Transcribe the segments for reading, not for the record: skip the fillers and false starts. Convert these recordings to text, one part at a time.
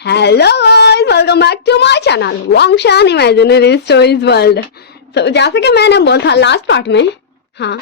Hello guys, welcome back to my channel Wangshan imaginary stories world. तो जैसे कि मैंने बोला था लास्ट पार्ट में, हाँ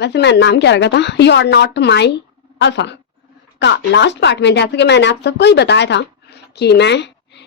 वैसे मैंने नाम क्या रखा था, you are not my alpha का लास्ट पार्ट में। जैसे कि मैंने आप सबको ही बताया था कि मैं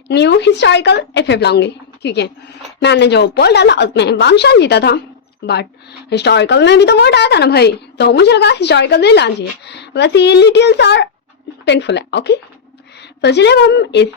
न्यू हिस्टोरिकल एफएफ लाऊंगी, क्योंकि मैंने जो पोल डाला उसमें वांगशान जीता था, बट हिस्टोरिकल में भी तो वोट आया था ना भाई, तो मुझे लगा हिस्टोरिकल नहीं लाना चाहिए। वैसे ये डिटेल्स आर पेनफुल है, ओके। तो चलिए हम इस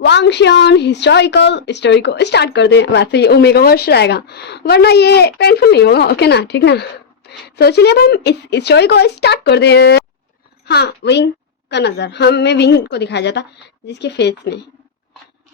वांगशान हिस्टोरिकल स्टोरी को स्टार्ट करते हैं। वैसे ये ओमेगा वर्ष रहेगा, वरना ये पेनफुल नहीं होगा, ओके ना, ठीक ना। तो चलिए अब हम इस स्टोरी को स्टार्ट करते हैं। हाँ, विंग का नजर हमें विंग को दिखाया जाता, जिसके फेस में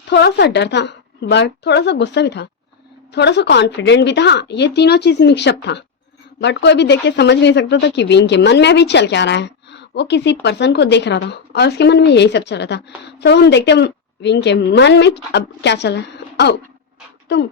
थोड़ा सा डर था, बट थोड़ा सा गुस्सा भी था, थोड़ा सा कॉन्फिडेंट भी था। हाँ, ये तीनों चीज मिक्सअप था, बट कोई भी देख के समझ नहीं सकता था कि विंग के मन में अभी चल क्या रहा है। वो किसी पर्सन को देख रहा था और उसके मन में यही सब चल रहा था। तो हम देखते हैं विंग के मन में अब क्या चल रहा है। ओ, तुम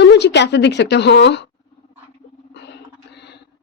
मुझे कैसे दिख सकते हो? हाँ,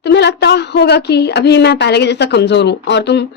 तुम्हें लगता होगा कि अभी मैं पहले के जैसा कमजोर हूँ और तुम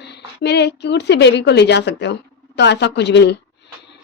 मेरे क्यूट से बेबी को ले जा सकते हो, तो ऐसा कुछ भी नहीं।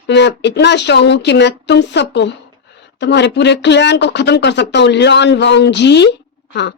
मैं इतना स्ट्रांग हूँ कि मैं तुम सबको, तुम्हारे पूरे क्लैन को खत्म कर सकता हूँ, लॉन वांग जी। हाँ,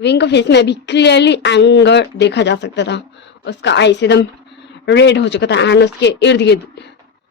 विंग का फेस में भी क्लियरली एंगर देखा जा सकता था। उसका आईज एकदम रेड हो चुका था एंड उसके इर्द गिर्द,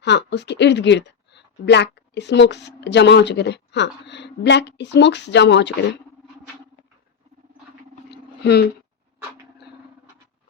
हाँ उसके इर्द गिर्द ब्लैक स्मोक्स जमा हो चुके थे। हाँ, ब्लैक स्मोक्स जमा हो चुके थे।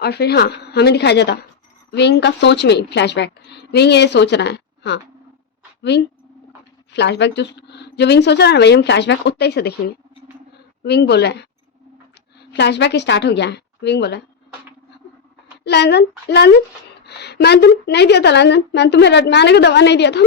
और फिर हाँ, हमें दिखाया जाता विंग का सोच में फ्लैशबैक। विंग ये सोच रहा है, हाँ विंग फ्लैशबैक जो विंग सोच रहा है ना, वही हम फ्लैशबैक उतना ही से देखेंगे। विंग बोल रहा है, फ्लैशबैक स्टार्ट हो गया है। विंग बोला, लैंडन मैं तुम नहीं दिया था लैंडन, मैं तुम्हें रटमाने का दवा नहीं दिया था,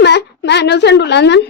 मैं इनोसेंट हूँ लैंडन।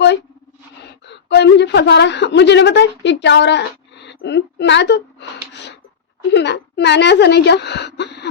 कोई मुझे फंसा रहा है, मुझे नहीं पता कि क्या हो रहा है। मैंने ऐसा नहीं किया।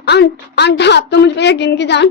आंट आप तो मुझ पे यकीन की जान,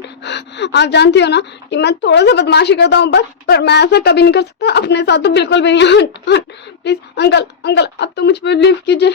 आप जानती हो ना कि मैं थोड़ा सा बदमाशी करता हूँ बस, पर मैं ऐसा कभी नहीं कर सकता अपने साथ, तो बिल्कुल भी नहीं। आंट प्लीज अंकल अब तो मुझ पे बिलीव कीजिए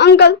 अंकल।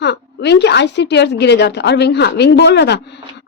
हाँ, विंग के आईज से टीयर्स गिरे जाते और विंग बोल रहा था,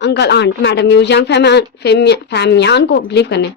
अंकल आंट मैडम म्यूजियम फैमियान को बिलीव करने।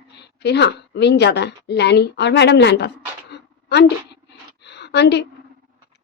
फिर हाँ, विंग जाता है लैनी और मैडम लैन पास। आंटी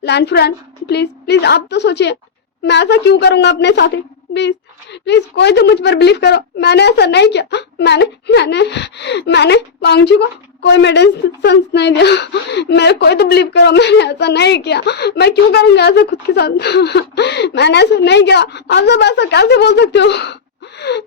लैन फ्रेंड प्लीज आप तो सोचिए, मैं ऐसा क्यों करूंगा अपने साथ ही, प्लीज कोई तो मुझ पर बिलीव करो, मैंने ऐसा नहीं किया। मैंने वांगजी को कोई मेडिसिन नहीं दिया, मेरे कोई तो बिलीव करो, मैंने ऐसा नहीं किया। मैं क्यों करूंगा ऐसा खुद के साथ? मैंने ऐसा नहीं किया। आप सब ऐसा कैसे बोल सकते हो?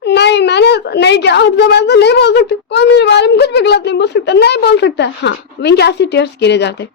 नहीं, मैंने ऐसा नहीं किया। आप सब ऐसा नहीं बोल सकते, कोई मेरे बारे में कुछ भी गलत नहीं बोल सकता, नहीं बोल सकता। हाँ, विंग के ऐसे टीयर्स गिरे जाते।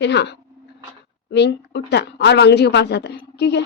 फिर हाँ, विंग उठता और वांगजी के पास जाता है, क्योंकि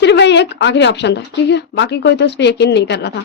सिर्फ वही एक आखिरी ऑप्शन था, क्योंकि बाकी कोई तो उस पर यकीन नहीं कर रहा था,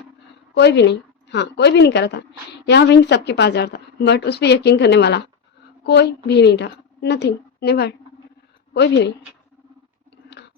कोई भी नहीं। हाँ, कोई भी नहीं कर रहा था। यहाँ विंग सबके पास जा रहा था, बट उस पर यकीन करने वाला कोई भी नहीं था। नथिंग, नेवर, कोई भी नहीं।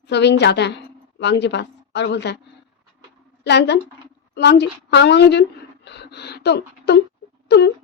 सो विंग जाता है वांगजी पास और बोलता है, लैंसन वांगजी, हाँ वांगजुन,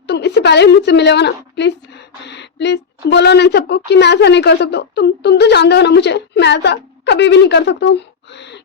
तुम इससे पहले मुझसे मिले हो ना, प्लीज बोलो ना इन सबको कि मैं ऐसा नहीं कर सकता। तुम तो जानते हो ना मुझे, मैं ऐसा कभी भी नहीं कर सकता हूँ,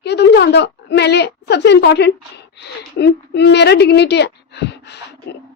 कि तुम जानते हो मेरे लिए सबसे इम्पोर्टेंट मेरा डिग्निटी है,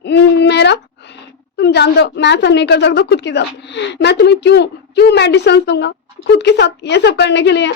मेरा, तुम जानते हो मैं ऐसा नहीं कर सकता खुद के साथ। मैं तुम्हें क्यों मेडिसिन दूंगा खुद के साथ ये सब करने के लिए?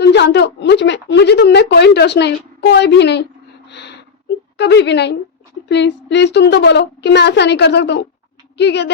तुम जानते हो मुझे तुम में कोई इंटरेस्ट नहीं, कोई भी नहीं, कभी भी नहीं। प्लीज तुम तो बोलो कि मैं ऐसा नहीं कर सकता हूँ, क्योंकि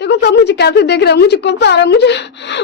देखो सब मुझे कैसे देख रहे हैं, मुझे गुस्सा आ रहा है,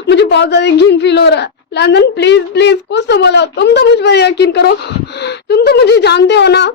मुझे बहुत ज्यादा घिन फील हो रहा है। लैंडन प्लीज कुछ तो बोलो, तुम तो मुझ पर यकीन करो, तुम तो मुझे जानते हो ना।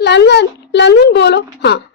लैंडन बोलो। हाँ,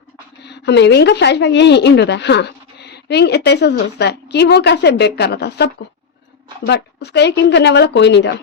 हमें विंग का फ्लैशबैक यही एंड होता है। हाँ, विंग इतना से सोचता है कि वो कैसे बेक कर रहा था सबको, बट उसका यकीन करने वाला कोई नहीं था।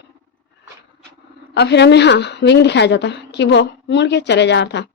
और फिर हमें हाँ, विंग दिखाया जाता कि वो मुड़ के चले जा रहा था।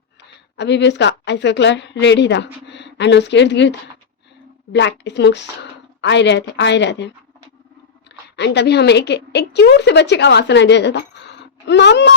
अभी भी उसका आइस का कलर रेड ही था एंड उसके इर्द गिर्द ब्लैक स्मोक्स आ रहे थे। एंड तभी हमें एक क्यूट से बच्चे का आवाज सुनाई दिया जाता, मम्मा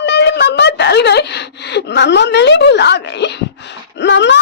मेरी मम्मा टल गई, मम्मा मिली भुला गई, मम्मा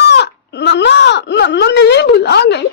मिली भुला गई,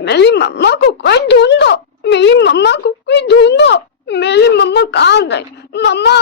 मेरी मम्मा को कोई ढूंढ दो, मेरी मम्मा को कोई ढूंढ दो, मेरी कहाँ गई मम्मा।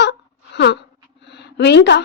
हाँ, विंग का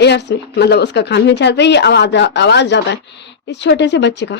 एयर्स में, मतलब उसका कान में जैसे ही आवाज जाता है इस छोटे से बच्चे का।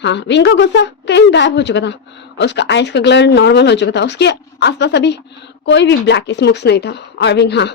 हाँ, विंग का गुस्सा कहीं गायब हो चुका था, उसका आइस का कलर नॉर्मल हो चुका था, उसके आसपास अभी कोई भी ब्लैक स्मोक्स नहीं था। और विंग, हाँ,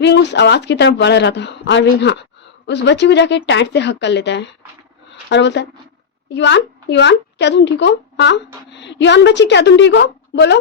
विंग उस आवाज की तरफ बढ़ रहा था और विंग, हाँ, उस बच्चे को जाके टाइट से हक कर लेता है और बोलता है, युआन, युआन क्या तुम ठीक हो? हाँ युआन बच्चे, क्या तुम ठीक हो? बोलो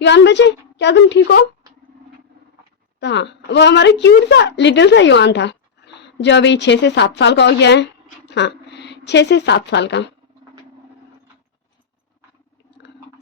युआन बच्चे, क्या तुम ठीक हो? तो हाँ, वो हमारा क्यूट सा लिटिल सा युआन था जो अभी 6 से 7 साल का हो गया है। हाँ, 6 से 7 साल का।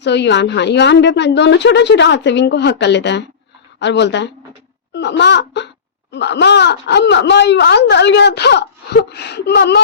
सो युआन, हाँ, युआन भी अपना दोनों छोटा छोटा हाथ से विंग को हक कर लेता है और बोलता है, मम्मा मम्मा, अब मम्मा युआन डल गया था। मम्मा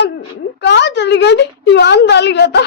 कहाँ चली गई थी? युआन डल गया था।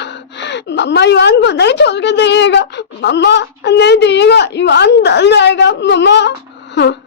मम्मा युआन को नहीं छोड़ के जाइएगा, मम्मा नहीं जाइएगा, युआन डल जाएगा मम्मा। हाँ,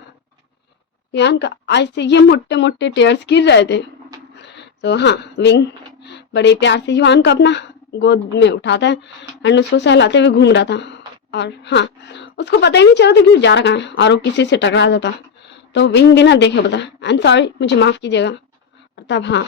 युआन का आज से ये मोटे मोटे टेयर्स गिर रहे थे। तो हाँ, विंग बड़े प्यार से युआन को अपना गोद में उठाता है एंड उसको सहलाते हुए घूम रहा था। और हाँ, उसको पता ही नहीं चला था कि वो जा रहा कहाँ है और वो किसी से टकरा जाता। तो विंग बिना देखे बोला, आई एम सॉरी, मुझे माफ कीजिएगा। और तब, हाँ,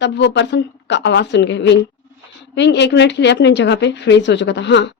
तब वो पर्सन का आवाज सुन के विंग 1 मिनट के लिए अपने जगह पे फ्रीज हो चुका था। हाँ,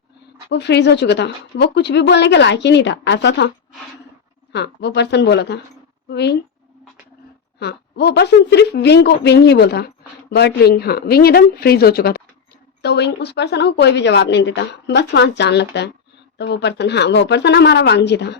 वो फ्रीज हो चुका था, वो कुछ भी बोलने के लायक ही नहीं था, ऐसा था। हाँ, वो पर्सन बोला था विंग, हाँ, वो पर्सन सिर्फ विंग को विंग ही बोलता, बट विंग, हाँ, विंग एकदम फ्रीज हो चुका था। तो विंग उस पर्सन को कोई भी जवाब नहीं देता, बस वहां जान लगता है। तो वो पर्सन, हाँ, वो पर्सन हमारा वांगजी था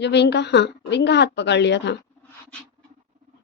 जो विंग का, हाँ, विंग का हाथ पकड़ लिया था।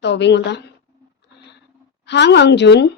तो विंग बोलता, हाँ वांगजून,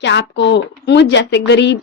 क्या आपको मुझ जैसे गरीब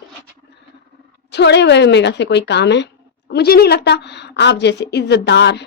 छोड़े हुए ओमेगा से कोई काम है? मुझे नहीं लगता आप जैसे इज्जतदार,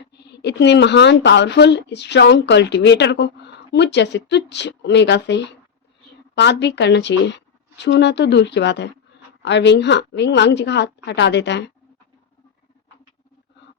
इतने महान, पावरफुल, स्ट्रॉन्ग कल्टीवेटर को मुझ जैसे तुच्छ ओमेगा से बात भी करना चाहिए, छूना तो दूर की बात है। और विंग, हाँ, विंग वांगजी का हाथ हटा देता है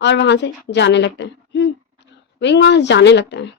और वहां से जाने लगता है। विंग वहां से जाने लगता है।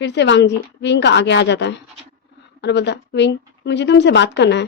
फिर से वांगजी विंग का आगे आ जाता है और बोलता, विंग मुझे तुमसे बात करना है।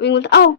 विंग बोलता, आओ,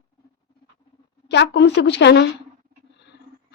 क्या आपको मुझसे कुछ कहना है?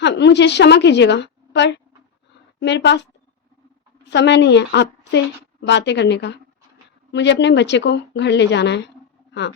हाँ, मुझे क्षमा कीजिएगा पर मेरे पास समय नहीं है आपसे बातें करने का, मुझे अपने बच्चे को घर ले जाना है। हाँ,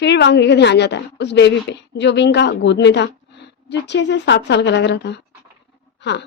फिर वांगजी का ध्यान जाता है उस बेबी पे जो विंग का गोद में था, जो 6 से 7 साल का लग रहा था। हाँ,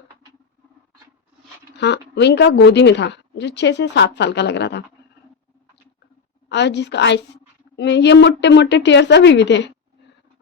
हाँ, विंग का गोदी में था जो 6 से 7 साल का लग रहा था और जिसका आइस में ये मोटे मोटे टेयर्स अभी भी थे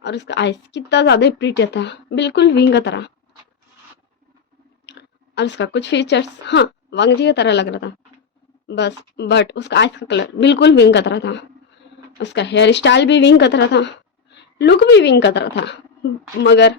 और उसका आइस कितना ज्यादा प्रीटी था, बिल्कुल विंग का तरह। और उसका कुछ फीचर्स, हाँ, वांगजी की तरह लग रहा था बस, बट उसका आइस का कलर बिल्कुल विंग का तरह था, उसका हेयर स्टाइल भी विंग का तरह था, लुक भी विंग का तरह था, मगर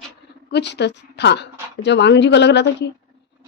कुछ तो था जो वांगजी को लग रहा था कि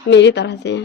मेरी तरह से है।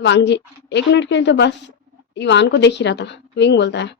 तो वांगजी 1 मिनट के लिए तो बस युआन को देख ही रहा था। विंग बोलता है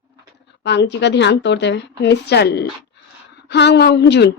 वांगजी का ध्यान तोड़ते हुए, मिस्टर हाँ वांगजून,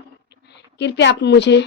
कृपया आप मुझे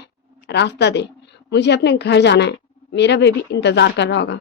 रास्ता दें, मुझे अपने घर जाना है, मेरा बेबी इंतजार कर रहा होगा।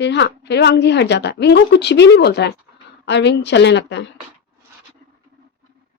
फिर, हाँ, फिर वांगजी हट जाता है, विंग को कुछ भी नहीं बोलता है और विंग चलने लगता है।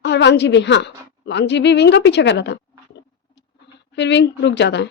और वांगजी भी, हाँ, वांगजी भी विंग का पीछा कर रहा था। फिर विंग रुक जाता है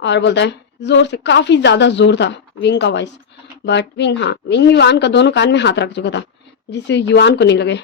और बोलता है जोर से, काफी ज्यादा जोर था विंग का वॉइस, बट विंग, हाँ, विंग युआन का दोनों कान में हाथ रख चुका था जिससे युआन को नहीं लगे,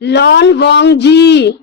लॉन वांगजी,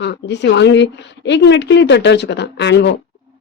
हाँ, जिससे वांगजी 1 मिनट के लिए तो डर चुका था एंड वो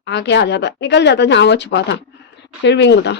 आगे आ जाता, निकल जाता जहां वो छुपा था। फिर विंग बोलता,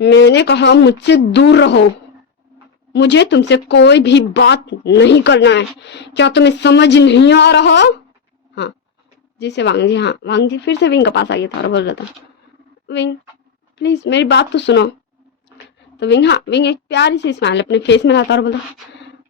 मैंने कहा मुझसे दूर रहो, मुझे तुमसे कोई भी बात नहीं करना है, क्या तुम्हें समझ नहीं आ रहा? हाँ, जिससे वांगजी, हाँ, वांगजी फिर से विंग के पास आ गया था और बोल रहा था, विंग प्लीज मेरी बात तो सुनो। तो विंग, हाँ, विंग एक प्यारी सी स्माइल अपने फेस में लाता और बोलता,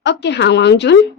ओके, हाँ वांगजून,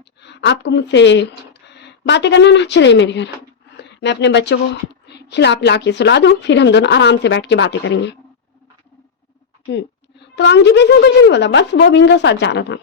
आपको मुझसे बातें करना ना, चले मेरे घर, मैं अपने बच्चों को खिला पिला के सुला दूं, फिर हम दोनों आराम से बैठ के बातें करेंगे। तो वांगजी भी इसमें कुछ नहीं बोला, बस वो विंग के साथ जा रहा था।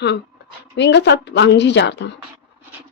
हाँ, विंग के साथ वांगजी जा रहा था,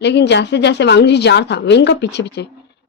लेकिन जैसे जैसे वांगजी जा रहा था विंग का पीछे पीछे,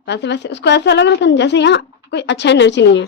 वैसे वैसे उसको ऐसा लग रहा था जैसे यहाँ कोई अच्छा एनर्जी नहीं है,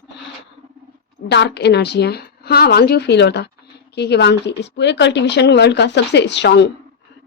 डार्क एनर्जी है। हाँ, वांगजी को फील होता कि वांगजी इस पूरे कल्टीवेशन वर्ल्ड का सबसे स्ट्रॉन्ग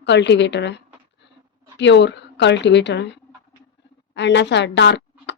कल्टीवेटर है, प्योर कल्टीवेटर है एंड ऐसा डार्क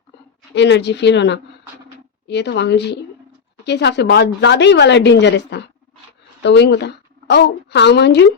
एनर्जी फील होना, ये तो वांग जी के हिसाब से बहुत ज़्यादा ही वाला डेंजरस था। तो वही होता, ओ हाँ वांगजुन,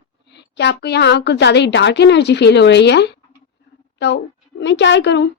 क्या आपको यहाँ कुछ ज़्यादा ही डार्क एनर्जी फील हो रही है? तो मैं क्या ही करूँ,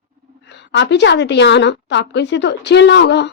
आप ही चाहते थे यहाँ आना, तो आपको इसे तो झेलना होगा।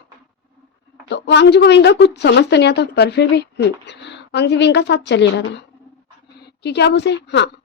तो वांग जी को विंग का कुछ समझ तो नहीं आता, पर फिर भी वांग जी विंग का साथ चल ही रहा था, क्योंकि अब उसे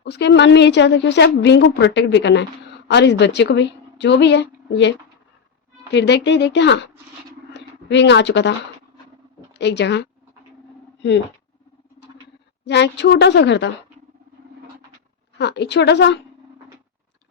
उसके मन में ये चल रहा था कि उसे अब विंग को प्रोटेक्ट भी करना है, और इस बच्चे को भी, जो भी है ये। फिर देखते ही देखते विंग आ चुका था एक जगह जहाँ एक छोटा सा घर था। एक छोटा सा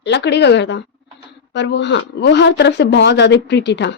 लकड़ी का घर था, पर वो हर तरफ से बहुत ज़्यादा प्रीटी था।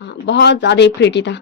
बहुत ज़्यादा प्रीटी था।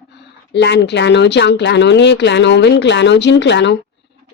लैन क्लैनो, जांग क्लैनो, निये क्लैनो, विन क्लैनो, जिन क्लैनो,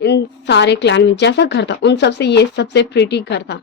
इन सारे क्लैन में जैसा घर था उन सबसे ये सबसे प्रीटी घर था।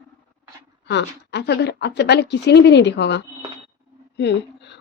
ऐसा घर आज से पहले किसी ने भी नहीं देखा होगा।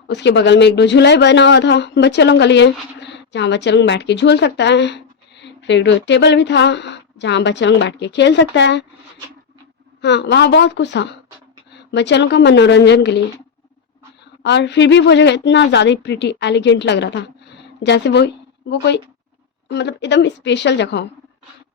उसके बगल में एक दो झूला बना हुआ था बच्चे लोगों के लिए, जहाँ बच्चे लोग बैठ के झूल सकता है। फिर एक दो टेबल भी था जहाँ बच्चे लोग बैठ के खेल सकता है। वहाँ बहुत कुछ था बच्चे लोगों का मनोरंजन के लिए। और फिर भी वो जगह इतना ज़्यादा प्रीटी एलिगेंट लग रहा था, जैसे वो कोई मतलब एकदम स्पेशल जगह हो,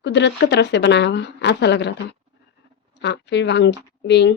कुदरत की तरफ से बनाया हुआ, ऐसा लग रहा था। फिर वांग विंग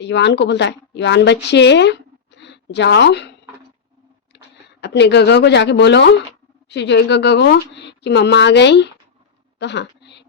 युआन को बोलता है, युआन बच्चे जाओ अपने गगा को जाके बोलो, शिजोई गगा को, कि मम्मा आ गई। तो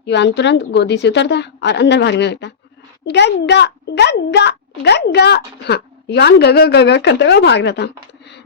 युआन तुरंत गोदी से उतरता और अंदर भागने लगता, गग्गा गग्गा गग्गा। युआन गगा गगा करते हुए भाग रहा था।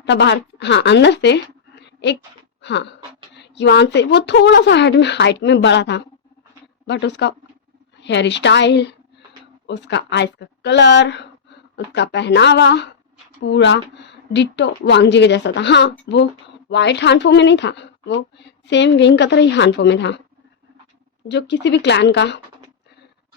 तब बाहर अंदर से एक युआन से वो थोड़ा सा हाइट में बड़ा था, बट उसका हेयर स्टाइल, उसका आइज का कलर, उसका पहनावा पूरा डिट्टो वांग जी के जैसा था। वो वाइट हानफो में नहीं था, वो सेम विंग का तरह ही हानफो में था, जो किसी भी क्लैन का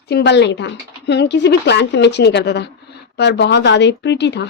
सिंबल नहीं था। किसी भी क्लैन से मैच नहीं करता था, पर बहुत ज़्यादा प्रीटी था।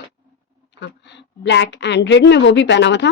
ब्लैक एंड रेड में वो भी पहना हुआ था,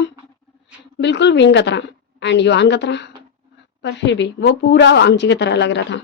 बिल्कुल विंग का तरह एंड युआन का तरह, पर फिर भी वो पूरा वांग जी की तरह लग रहा था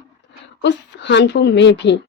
उस हानफो में भी।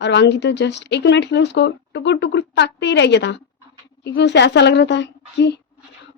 और वांग जी तो जस्ट एक मिनट के लिए उसको टुकुर टुकुर ताकते ही रह गया था, क्योंकि उसे ऐसा लग रहा था कि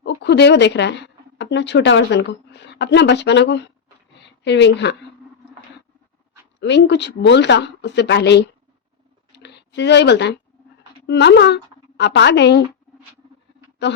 वो खुदे को देख रहा है, अपना छोटा वर्जन को, अपना बचपना को। फिर विंग कुछ बोलता उससे पहले ही सिजो ही बोलता है, मामा आप आ गई। तो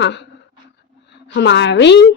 हमारा विंग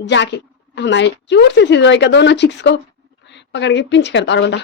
जाके हमारे क्यूट से सिजोई का दोनों चिक्स को पकड़ के पिंच करता और बोलता,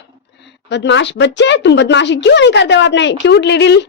बदमाश बच्चे तुम बदमाशी क्यों नहीं करते हो अपने क्यूट लिटिल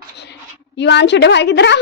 युआन छोटे भाई की तरह।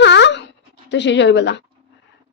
तो सिजोई बोला,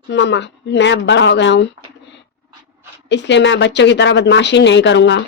मामा मैं अब बड़ा हो गया हूँ, इसलिए मैं बच्चों की तरह बदमाशी नहीं करूँगा।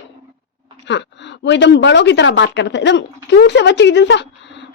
वो एकदम बड़ों की तरह बात कर रहा था, एकदम क्यूट से बच्चे की जैसा,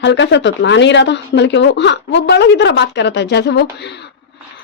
हल्का सा तुतला नहीं रहा था, बल्कि वो बड़ों की तरह बात कर रहा था, जैसे वो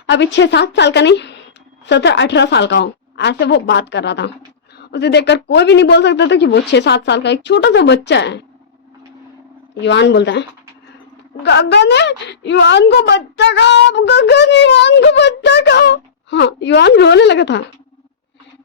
अभी 6-7 साल का नहीं 17-18 साल का हो, ऐसे वो बात कर रहा था। उसे देखकर कोई भी नहीं बोल सकता था कि वो 6-7 साल का एक छोटा सा बच्चा है। युआन बोलता है, गगा ने युआन को बच्चा कहा, गगा ने युआन को बच्चा कहा। युआन रोने लगा था,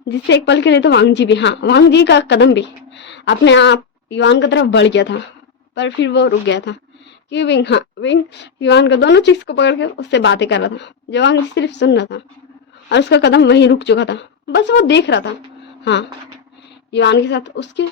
जिससे एक पल के लिए तो वांग जी भी वांग जी का कदम भी अपने आप युआन की तरफ बढ़ गया था, पर फिर वो रुक गया था कि विंग युआन का दोनों चिक्स को पकड़ के उससे बातें कर रहा था, जो वांग जी सिर्फ सुन रहा था, और उसका कदम वहीं रुक चुका था, बस वो देख रहा था। युआन के साथ उसके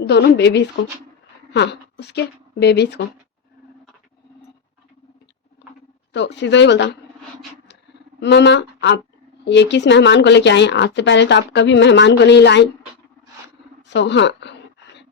दोनों बेबीज को, उसके बेबीज को। तो सिजोई बोलता, मामा आप ये किस मेहमान को लेके आए, आज से पहले तो आप कभी मेहमान को नहीं लाए।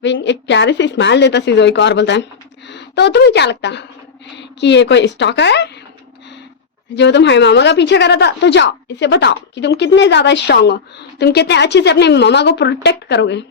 विंग एक प्यारे से स्माइल देता सिजोई को और बोलता है, तो तुम्हें क्या लगता कि ये कोई स्टॉकर है जो तुम्हारे मामा का पीछे कर रहा था? तो जाओ इसे बताओ कि तुम कितने ज्यादा स्ट्रांग हो, तुम कितने अच्छे से अपने मामा को प्रोटेक्ट करोगे।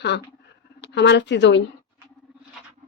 हमारा सिजोई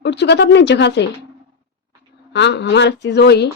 उठ चुका था अपने जगह से, हमारा सिजोई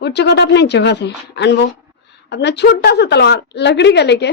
उठ चुका था अपने जगह से, एंड वो अपना छोटा सा तलवार लकड़ी का लेके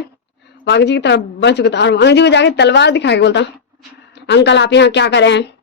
वांग जी की तरफ बढ़ चुका था, और वांग जी को जाके तलवार दिखा के बोलता, अंकल आप यहाँ क्या कर रहे हैं?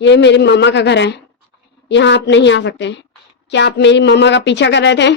ये मेरी मम्मा का घर है, यहाँ आप नहीं आ सकते। क्या आप मेरी मम्मा का पीछा कर रहे थे?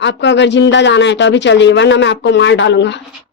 आपको अगर जिंदा जाना है तो अभी चल जाइए, वरना मैं आपको मार डालूंगा।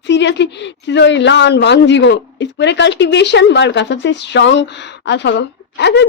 सीरियसली सिजोई लान वांग जी को, इस पूरे कल्टीवेशन वर्ल्ड का सबसे स्ट्रॉन्ग अल्फा को, ऐसे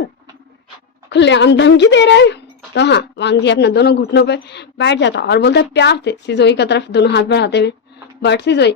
खुलेआम धमकी दे रहा है। तो हाँ, वांग जी अपना दोनों घुटनों पे बैठ जाता और बोलता है प्यार से सिजोई की तरफ दोनों हाथ बढ़ाते हुए, बट सिजोई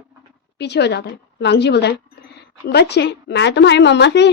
पीछे हो जाता है। वांग जी बोलता है बच्चे, मैं तुम्हारी मम्मा से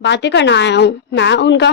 बातें करना आया हूँ, मैं उनका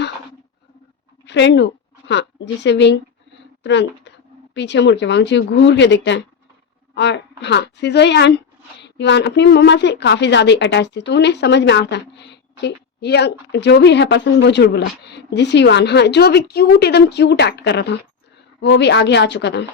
फ्रेंड हूँ। हाँ, जिसे विंग तुरंत पीछे मुड़ के वांग जी को घूर के देखता है। और हाँ, सिजोई एंड युआन अपनी मम्मा से काफ़ी ज़्यादा अटैच थे, तो उन्हें समझ में आता कि ये जो भी है पर्सन वो झूठ बोला। जिस युआन, हाँ, जो भी क्यूट एकदम क्यूट एक्ट कर रहा था, वो भी आगे आ चुका था।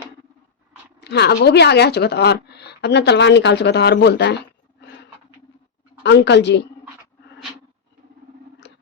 हाँ, वो भी आगे आ चुका था और अपना तलवार निकाल चुका था और बोलता है अंकल जी,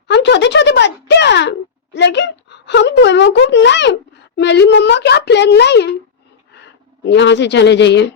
हम छोटे छोटे बच्चे हैं, लेकिन हम बेवकूफ नहीं, मेरी मम्मा क्या प्लेन नहीं है। यहाँ से चले जाइए,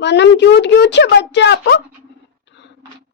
वरना हम क्यूट क्यूट से बच्चे आपको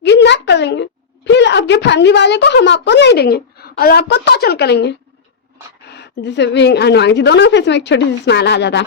किडनैप कर लेंगे, फिर आपके फैमिली वाले को हम आपको नहीं देंगे और आपको टॉर्चर करेंगे। जिससे विंग एंड वांग जी दोनों फेस में एक छोटी सी स्माइल आ जाता है।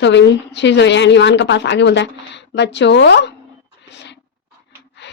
सो विंग शिजोई एंड युआन के पास आगे बोलता है बच्चों,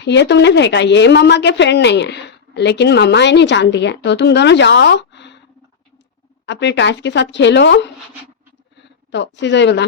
ये तुमने सही कहा, ये मम्मा के फ्रेंड नहीं है, लेकिन मम्मा इन्हें जानती है, तो तुम दोनों जाओ अपने टॉयज के साथ खेलो। तो शिजोई बोलता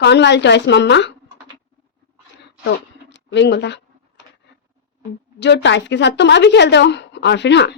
कौन वाली टॉयज मम्मा? तो विंग बोलता जो टॉयज के साथ तुम अभी खेलते हो। और फिर हाँ,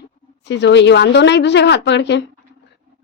शिजोई युआन दोनों एक दूसरे का हाथ पकड़ के,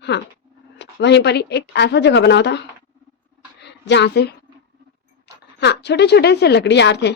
हाँ, वहीं पर ही एक ऐसा जगह बना होता जहाँ से हाँ छोटे छोटे से लकड़ी यार थे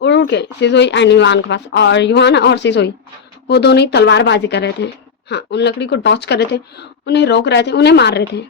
उड़ उड़ के शिजोई एंड युआन के पास, और युआन और शिजोई वो दोनों ही तलवारबाजी कर रहे थे। हाँ, उन लकड़ी को डॉच कर रहे थे, उन्हें रोक रहे थे, उन्हें मार रहे थे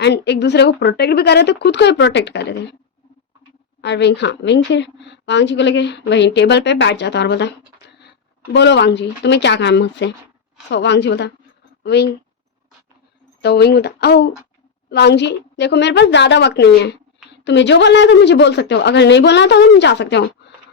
एंड एक दूसरे को प्रोटेक्ट भी कर रहे थे, खुद को भी प्रोटेक्ट कर रहे थे। और विंग, हाँ, विंग फिर वांग जी को लेके वहीं टेबल पे बैठ जाता और बोलता बोलो वांग जी, तुम्हें क्या काम मुझसे? सो वांग जी बोलता विंग, तो विंग बोलता ओ वांग जी, देखो मेरे पास ज़्यादा वक्त नहीं है, तुम्हें जो बोलना है तो मुझे बोल सकते हो, अगर नहीं बोलना तो तुम जा सकते हो,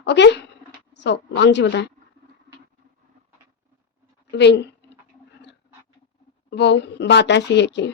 ओके? सो वांग जी बोलता है विंग, वो बात ऐसी है कि,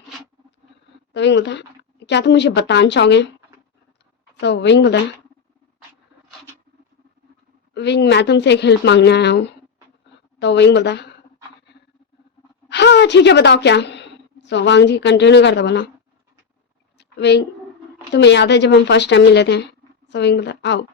तो विंग बोलता है क्या तुम मुझे बताना चाहोगे? तो विंग बोलता है विंग, मैं तुमसे एक हेल्प मांगने आया हूँ। तो विंग बोलता है हाँ ठीक है, बताओ क्या? सो वांग जी कंटिन्यू करता बोला विंग, तुम्हें याद है जब हम फर्स्ट टाइम मिले थे? सो विंग बोलता आओ,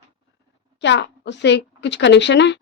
क्या उससे कुछ कनेक्शन है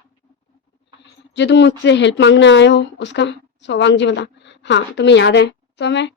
जो तुम मुझसे हेल्प मांगने आए हो उसका? सो वांग जी बोलता हाँ, तुम्हें याद है? तो मैं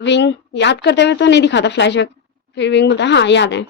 विंग याद करते हुए तो नहीं दिखाता फ्लैशबैक। फिर विंग बोलता हाँ याद है।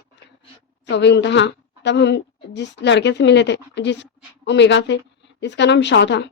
तो विंग बोलता हाँ, तब हम जिस लड़के से मिले थे, जिस ओमेगा से, जिसका नाम शॉ था,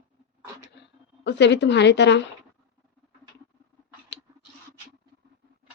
उससे भी तुम्हारी तरह।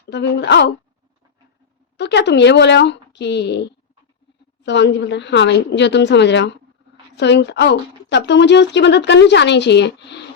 तो विंग बोलता आओ, तो क्या तुम ये बोले हो कि? सवांग जी बोलता हाँ भाई, जो तुम समझ रहे हो। सविंग बोलता ओ, तब तो मुझे उसकी मदद करनी चाहिए चाहिए,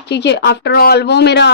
क्योंकि आफ्टर ऑल वो मेरा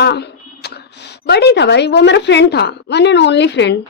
बड़ी था भाई, वो मेरा फ्रेंड था, वन एंड ओनली फ्रेंड।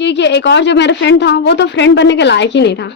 क्योंकि एक और जो मेरा फ्रेंड था वो तो फ्रेंड बनने के लायक ही नहीं था।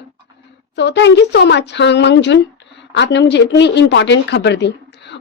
So thank you so much Hong मंग जुन, आपने मुझे इतनी इंपॉर्टेंट खबर दी,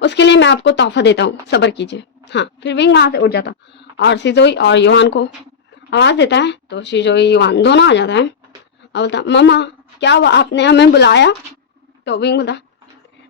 उसके लिए मैं आपको तोहफा देता हूँ, सब्र कीजिए। हाँ, फिर विंग वहां से उठ जाता और शिजोई और युआन को आवाज देता है। तो शिजोई युआन दोनों आ जाता है और बोलता मम्मा क्या हुआ, आपने हमें बुलाया? तो विंग बोलता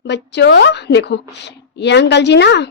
बच्चों देखो, ये अंकल जी ना,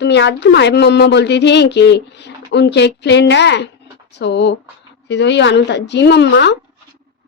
तुम याद, तुम्हारी मम्मा बोलती थी कि उनके एक फ्रेंड है। सो शिजोई युआन बोलता जी मम्मा।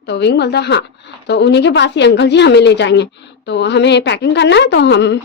तो विंग बोलता हाँ, तो उन्हीं के पास ही अंकल जी हमें ले जाएंगे, तो हमें पैकिंग करना है, तो हम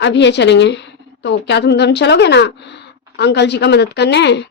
अभी ये चलेंगे। तो क्या तुम दोनों चलोगे ना अंकल जी का मदद करने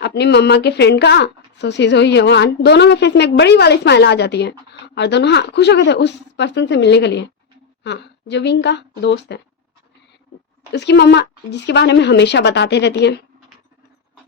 अपनी मम्मा के फ्रेंड का? सो शिजोई युआन दोनों के फेस में एक बड़ी वाली स्माइल आ जाती है और दोनों हाँ खुश हो गए थे उस पर्सन से मिलने के लिए, हाँ, जो विंग का दोस्त है, उसकी मम्मा जिसके बारे में हमेशा बताते रहती है।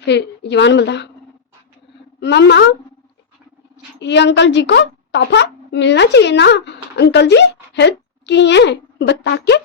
फिर युआन बोलता मम्मा, ये अंकल जी को तोहफा मिलना चाहिए ना, अंकल जी हेल्प की है बता के।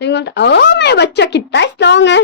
तो ओ मेरा बच्चा कितना स्ट्रॉन्ग है,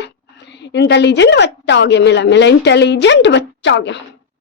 इंटेलिजेंट बच्चा हो गया, मेरा इंटेलिजेंट बच्चा हो गया,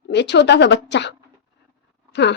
मेरा छोटा सा बच्चा। हाँ,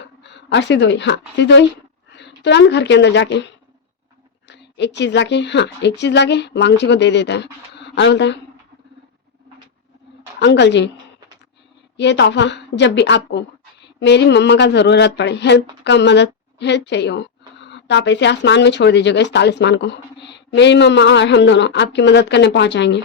और सिजोई, हाँ सिजोई तुरंत घर के अंदर जाके एक चीज लाके वांग जी को दे देता है और बोलता है अंकल जी, ये तोहफा जब भी आपको मेरी मम्मा का ज़रूरत पड़े, हेल्प चाहिए हो, तो आप इसे आसमान में छोड़ दीजिएगा, इस तालिस्मान को। मेरी मम्मा और हम दोनों आपकी मदद करने पहुंच जाएंगे।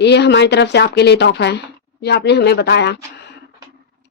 ये हमारी तरफ से आपके लिए तोहफा है जो आपने हमें बताया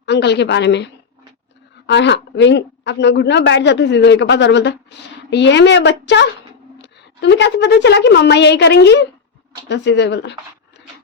अंकल के बारे में। और हाँ, विंग अपना घुटना बैठ जाते सिजोई के पास और बोलता, ये मेरा बच्चा, तुम्हें कैसे पता चला कि मम्मा यही करेंगी? तो सिजोई बोलता,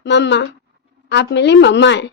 मम्मा आप मेरी मम्मा है।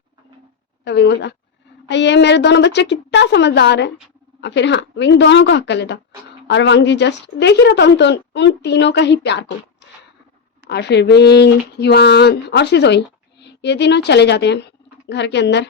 तो विंग बोलता, ये मेरे दोनों बच्चे कितना समझदार है। और फिर हाँ, विंग दोनों को हक कर लेता और वांग जी जस्ट देख ही रहा था उन तीनों का ही प्यार को। और फिर विंग, युआन और सिजोई ये तीनों चले जाते हैं घर के अंदर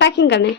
पैकिंग करने।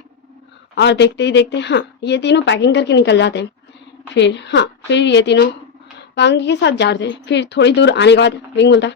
और देखते ही देखते हाँ, ये तीनों पैकिंग करके निकल जाते हैं। फिर ये तीनों वांग जी के साथ जाते हैं। फिर थोड़ी दूर आने के बाद विंग बोलता,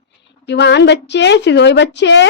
युआन बच्चे, सिजोई बच्चे,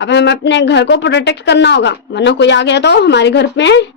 अब हमें अपने घर को प्रोटेक्ट करना होगा, वरना कोई आ गया तो हमारे घर में।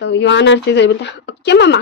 तो युआन और सिजोई बोलता, ओके मम्मा।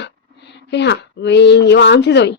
फिर हाँ, विंग, युआन, सिजोई,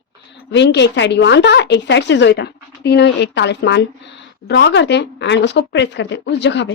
विंग के एक साइड युआन था, एक साइड सिजोई था। तीनों एक तालिस्मान ड्रॉ करते हैं एंड उसको प्रेस करते हैं उस जगह पे।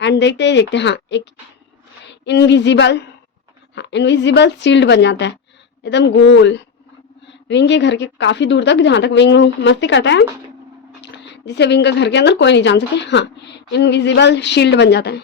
एंड देखते ही देखते हाँ, एक इनविजिबल शील्ड बन जाता है एकदम गोल विंग के घर के काफी दूर तक, जहाँ तक विंग मस्ती करता है, जिसे विंग का घर के अंदर कोई नहीं जान सके। हाँ, इनविजिबल शील्ड बन जाता है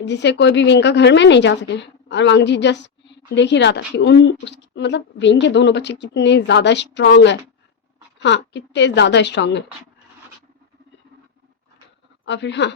जिसे कोई भी विंग का घर में नहीं जा सके। और वांग जी जस्ट देख ही रहा था कि मतलब विंग के दोनों बच्चे कितने ज्यादा स्ट्रांग है। हाँ, कितने ज्यादा स्ट्रांग है। और फिर हाँ,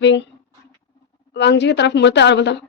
विंग वांग जी की तरफ मुड़ता है और बोलता,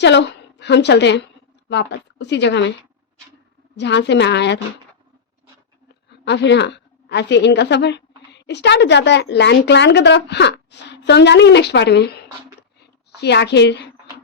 चलो हम चलते हैं वापस उसी जगह में जहाँ से मैं आया था। और फिर हाँ, ऐसे इनका सफर स्टार्ट हो जाता है लैंड क्लैन की तरफ। हाँ, समझाने के नेक्स्ट पार्ट में कि आखिर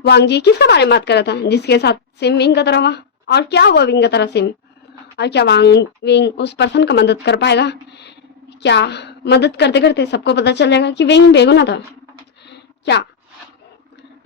वांग जी किसके बारे में बात कर रहा था, जिसके साथ सिम विंग का तरह हुआ, और क्या हुआ विंग का तरह सिम, और क्या विंग उस पर्सन का मदद कर पाएगा? क्या मदद करते करते सबको पता चल जाएगा कि विंग बेगुनाह था? क्या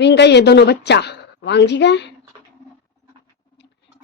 विंग का ये दोनों बच्चा वांग जी का है?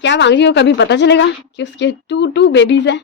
क्या वांग जी को कभी पता चलेगा कि उसके टू बेबीज है?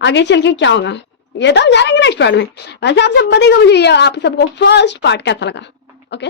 आगे चल के क्या होगा ये तो हम जानेंगे नेक्स्ट पार्ट में। वैसे आप सब बताइएगा मुझे ये आप सबको फर्स्ट पार्ट कैसा लगा। ओके,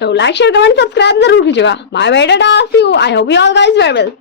तो लाइक, शेयर, कमेंट, सब्सक्राइब जरूर कीजिएगा। Bye bye, tata, see you, I hope you all guys very well.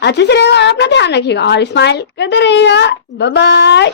अच्छे से रहेगा और अपना ध्यान रखिएगा और स्माइल करते रहिएगा। Bye bye.